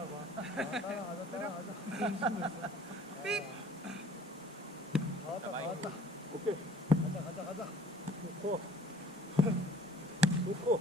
봐. 따라가자. 삑. 나왔다. 오케이. 가자. 놓고.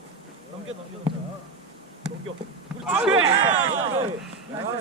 넘겨. 넘겨.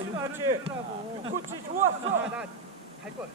그렇지. 그렇지, 좋았어. 나갈 거야.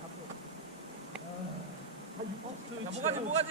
뭐가지?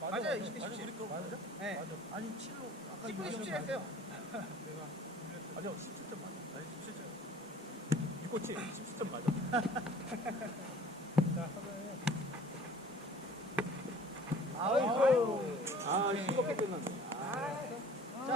맞아요. 20대 17. 맞아? 네. 맞아. 아니 7로 아까 10분에 17 했어요. 아니요, 17점 맞아. 아니, 17점. 6코치 17점 맞아. 자, 아이고. 싱겁게 끝났네. 자.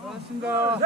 고맙습니다.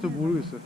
저 모르겠어요.